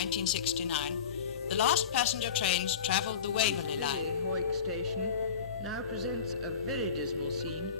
1969, the last passenger trains travelled the Waverley line. Hawick station now presents a very dismal scene,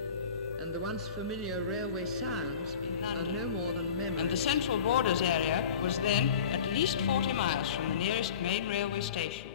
and the once familiar railway sounds are no more than memories. And the Central Borders area was then at least 40 miles from the nearest main railway station.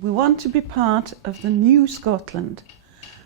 We want to be part of the new Scotland.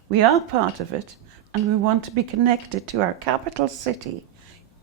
We are part of it, and we want to be connected to our capital city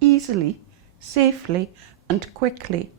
easily, safely and quickly,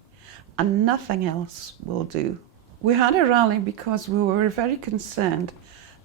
and nothing else will do. We had a rally because we were very concerned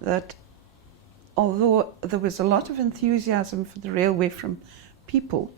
that although there was a lot of enthusiasm for the railway from people,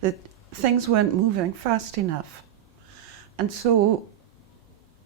that things weren't moving fast enough. And so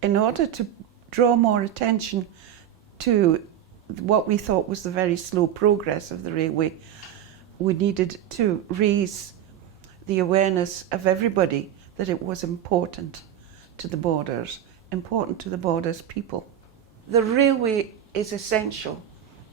in order to draw more attention to what we thought was the very slow progress of the railway, we needed to raise the awareness of everybody that it was important to the Borders people. The railway is essential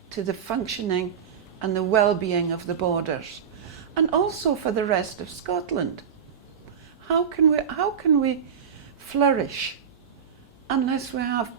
to the functioning and the well-being of the Borders, and also for the rest of Scotland. How can we flourish unless we have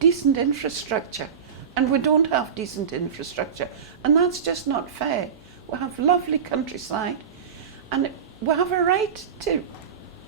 decent infrastructure? And we don't have decent infrastructure, and that's just not fair. We have lovely countryside, and we have a right to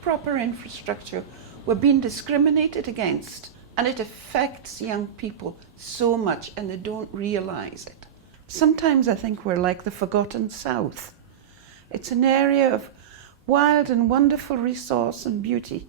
proper infrastructure. We're being discriminated against, and it affects young people so much, and they don't realise it. Sometimes I think we're like the forgotten South. It's an area of wild and wonderful resource and beauty,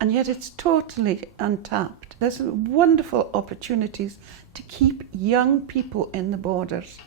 and yet it's totally untapped. There's wonderful opportunities to keep young people in the Borders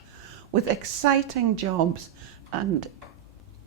with exciting jobs and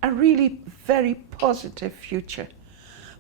a really very positive future.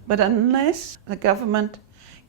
But unless the government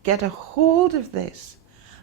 get a hold of this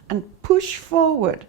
and push forward,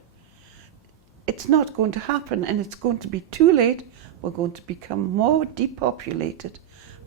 it's not going to happen, and it's going to be too late. We're going to become more depopulated,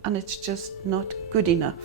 and it's just not good enough.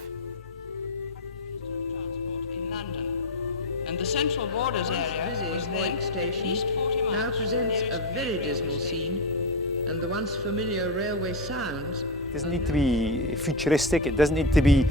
And the Central Borders area was then at least 40 miles now presents a very dismal scene, and the once familiar railway sounds. It doesn't need to be futuristic, it doesn't need to be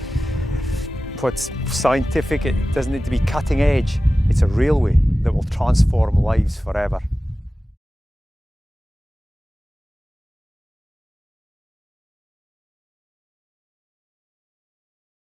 what's scientific, it doesn't need to be cutting edge. It's a railway that will transform lives forever.